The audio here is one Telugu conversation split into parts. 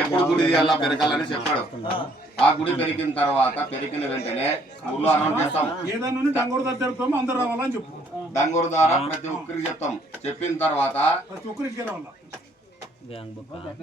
ఎప్పుడు గుడి తీయాలా పెరగాలని చెప్పాడు. ఆ గుడి పెరిగిన తర్వాత పెరిగిన వెంటనే ఊళ్ళో అనౌన్స్ చేస్తాం, డంగూరు ద్వారా ప్రతి ఒక్కరికి చెప్తాం. చెప్పిన తర్వాత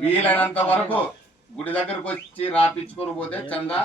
వీలైనంత వరకు గుడి దగ్గరకు వచ్చి రాపించుకొని పోతే చందా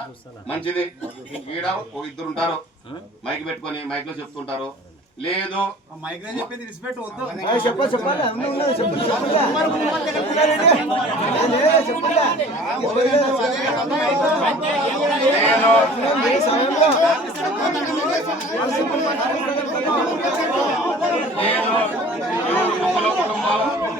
మంచిది. ఈడ ఇద్దరు ఉంటారు మైక్ పెట్టుకొని మైక్ లో చెప్తుంటారు. లేదు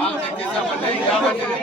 వాళ్ళు తెచ్చేసామంటే ఇంకా మంచిది.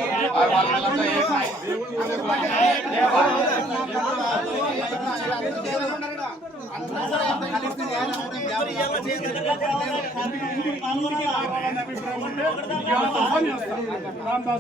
వాళ్ళంతా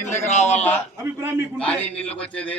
ఇళ్ళకి రావాలా కానీ ఇళ్ళకి వచ్చేది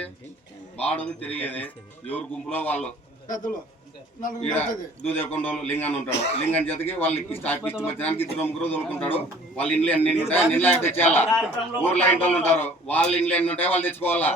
బాడుంది తిరిగేది ఎవరు గుంపులో వాళ్ళు. దూదేకొండోళ్ళు లింగాన్ని ఉంటాడు, లింగాన్ని చేతకి వాళ్ళకి స్టాక్ ఇష్టం వచ్చినానికి ఇద్దరు ముగ్గురు తోలుకుంటాడు. వాళ్ళ ఇంట్లో ఎన్ని ఉంటాయి నిన్న తెచ్చేయాలా. ఊర్లో ఇంట్లో ఉంటారు వాళ్ళ ఇంట్లో ఎన్ని ఉంటాయి వాళ్ళు తెచ్చుకోవాలా.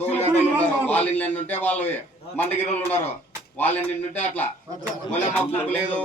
తోలుగంటలు ఉంటారు వాళ్ళ ఇంట్లో ఎన్ని ఉంటే వాళ్ళు. మండగిరులు ఉన్నారు వాళ్ళ ఎన్ని ఉంటే అట్లా. మళ్ళీ మాకు గుంపు లేదు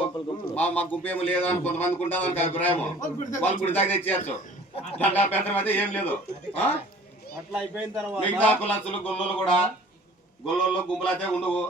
మాకు గుంపు ఏమి లేదు అని కొంతమందికి ఉంటుంది అని అభిప్రాయం. వాళ్ళు గుడి దాకా తెచ్చేయచ్చు. పెద్దరం అయితే ఏం లేదు. మిగతా కులాసులు గొల్లలు కూడా గొల్లలో గుంపులు అయితే ఉండవు.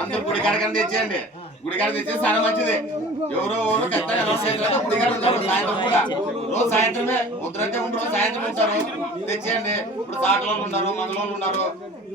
అందరు గుడికాడకని తెచ్చేయండి. గుడికాడ తెచ్చేసి చాలా మంచిది. ఎవరో గుడికాడ ఉంటారు సాయంత్రం కూడా. రోజు సాయంత్రమే ముద్రంటే ఉంటారు సాయంత్రం ఉంటారు తెచ్చేయండి. ఇప్పుడు సాకలోళ్ళు ఉన్నారు మంగళోళ్ళు ఉన్నారు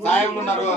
సాయకులు ఉన్నారు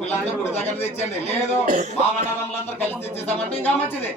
వీళ్ళందరూ గుడి దగ్గర తెచ్చేయండి. లేదు మా అన్నదమ్ములందరూ కలిసి తెచ్చేసామంటే ఇంకా మంచిది.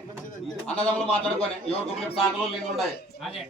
అన్నదమ్ములు మాట్లాడుకొని ఎవరు గుంపులు సాకలోళ్ళు ఇంట్లో ఉన్నాయి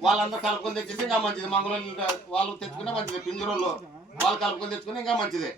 వాళ్ళందరూ కలుపుకొని తెచ్చేసి ఇంకా మంచిది. మంగళోళ్ళు వాళ్ళు తెచ్చుకునే మంచిది. పింజరోళ్ళు వాళ్ళు కలుపుకొని తెచ్చుకుని ఇంకా మంచిది.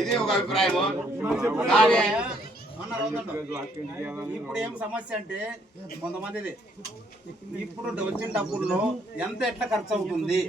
ఇది ఒక అభిప్రాయం. కానీ ఇప్పుడు ఏం సమస్య అంటే కొంతమందిది ఇప్పుడు వచ్చిన డబ్బుల్లో ఎంత ఎట్లా ఖర్చు అవుతుంది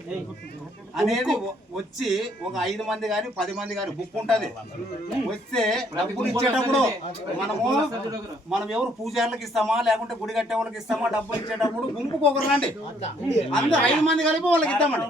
అనేది వచ్చి ఒక 5 మంది కానీ 10 మంది కానీ బుక్ ఉంటది. వస్తే డబ్బులు ఇచ్చేటప్పుడు మనం ఎవరు పూజారులకు ఇస్తామా లేకుంటే గుడి కట్టే వాళ్ళకి ఇస్తామా డబ్బులు ఇచ్చేటప్పుడు గుంపుకు ఒకరు రండి అందరూ 5 మంది కలిపి వాళ్ళకి ఇద్దామండి.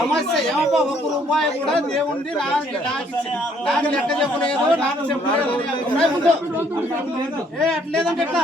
సమస్య ఏమో 1 రూపాయి కూడా దేవుంది నాకు లెక్క చెప్పలేదు నాకు చెప్పలేదు అట్లేదంటే ఎట్లా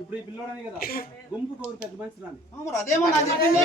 ఇప్పుడు ఈ పిల్లోడని కదా గుంపు కోరు పెద్ద మనిషి రాని అదేమో నాకు చెప్పింది.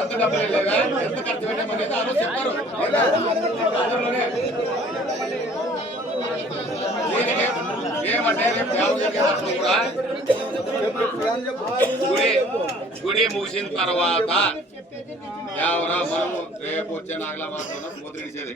ఎంత డబ్బులు వెళ్ళేవా ఎంత ఖర్చు పెట్టామనేది ఆ రోజు చెప్పారు. ఏమంటే కూడా గుడి ముగిసిన తర్వాత ఎవరో మనము రేపు వచ్చే నాగలా మాత్రం ముద్రించేది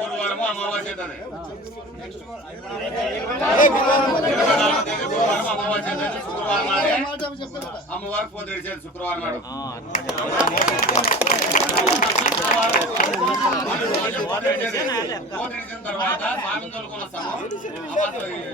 గురువారం అమావాస్య అమ్మవారికి పోతే శుక్రవారం నాడు తర్వాత స్వామి తోలుకొని వస్తాము.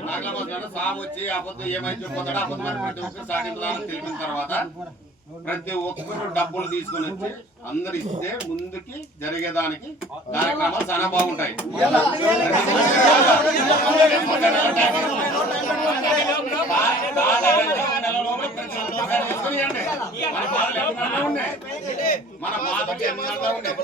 నాగలమ్మ స్వామి వచ్చి అబద్ధం ఏమైతే పోతాడో అబద్ధమైన ప్రతి ఒక్కరు సాటింపుదాన్ని తెలిపిన తర్వాత ప్రతి ఒక్కరు డబ్బులు తీసుకుని వచ్చి అందరు ఇస్తే ముందుకి జరిగేదానికి కార్యక్రమాలు చాలా బాగుంటాయి. నెలలో ఒకసారి తీసుకొని ఇవ్వండి. మన బాధలు ఎన్నన్నా ఉన్నాయి, మన బాధలు ఎన్నన్నా ఉన్నాయి.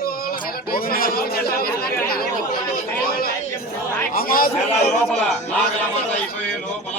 నెల లోపల నాగల మాత అయిపోయే లోపల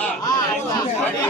ప్రతి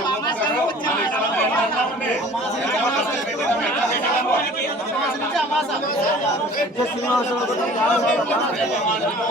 ఒక్కరూ మన ఇబ్బందులు ఎన్నన్నా ఉన్నాయి.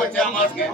వచ్చే అమాసకి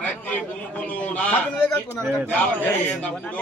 ప్రతి గుంపులోన సేవ జరిగేటప్పుడు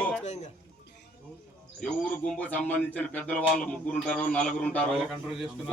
ఎవరు గుంపు సంబంధించిన పెద్దలు వాళ్ళు 3 ఉంటారు 4 ఉంటారు,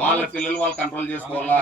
వాళ్ళ పిల్లలు వాళ్ళు కంట్రోల్ చేసుకోవాలా.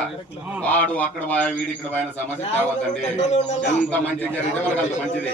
వాడు అక్కడ పోయా వీడి ఇక్కడ పోయిన సమస్య తేవద్దండి. ఎంత మంచి జరిగితే వాళ్ళకి అంత మంచిది.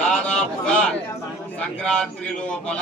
దాదాపుగా సంక్రాంతి లోపల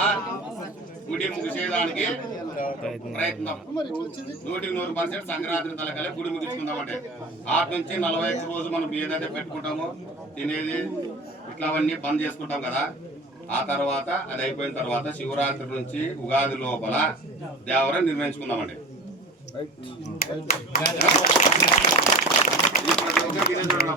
గుడి ముగిసేదానికి ప్రయత్నం 100% సంక్రాంతి తలకాలే గుడి ముగించుకుందామంటే ఆటి నుంచి 41 రోజు మనం ఏదైతే పెట్టుకుంటామో తినేది ఇట్లా అవన్నీ బంద్ చేసుకుంటాం కదా. ఆ తర్వాత అది అయిపోయిన తర్వాత శివరాత్రి నుంచి ఉగాది లోపల దేవరం నిర్వహించుకుందామండి.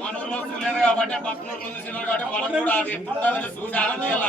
మనూరులో చూడలేదు కాబట్టి పక్కనూరులో చూసినారు కాబట్టి మనం కూడా అది ఎట్లుంటుందని చూసి ఆనందించాల.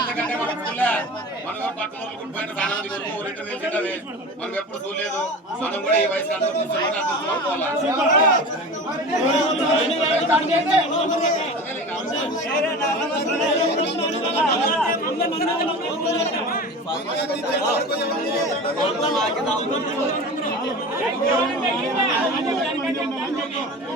ఎందుకంటే మనం చూడలే, మన పక్కనూరులు కూడా పోయిన సానంది రిటర్న్ నిలిచింటది, మనం ఎప్పుడు చూడలేదు. మనం కూడా ఈ వయసు అంతా చూసుకోవాలి.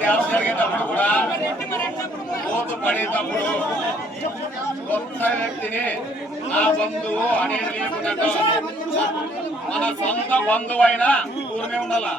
దేవ జరిగేటప్పుడు కూడా పోతు పడేటప్పుడు కొత్త వ్యక్తిని నా బంధువు అనేది లేకుండా మన సొంత బంధువు అయినా ఊరినే ఉండాలా.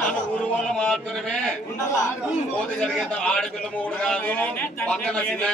మన ఊరు వాళ్ళు మాత్రమే పోతు జరిగే ఆడపిల్ల మూడు కాదు, పక్కన చిన్న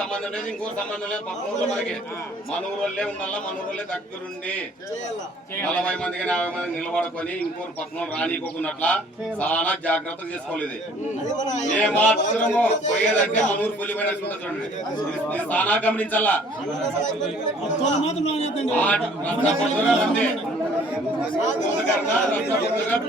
సంబంధం లేదు, ఇంకూరు సంబంధం లేదు. పక్కన ఊళ్ళో మనకి మన ఊరు వాళ్ళే ఉండాలా. మన ఊరు వాళ్ళే దగ్గరుండి 40 మందికి 50 మంది నిలబడుకొని ఇంకోరు పక్కన రానికోకున్నట్లా చాలా జాగ్రత్త చేసుకోలేదు. ఏ మాత్రము పోయేదంటే మన ఊరు కూలిపోయినా చూడండి, ఇది చాలా గమనించాలా.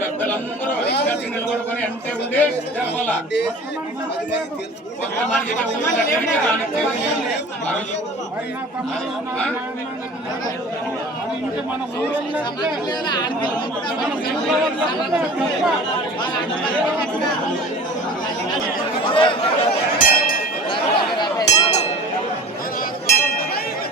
పెద్దలందరూ కలిసి నిలబడుకొని అంటే ఉంటే జరగాల.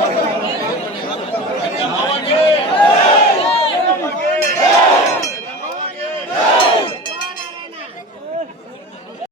Gracias.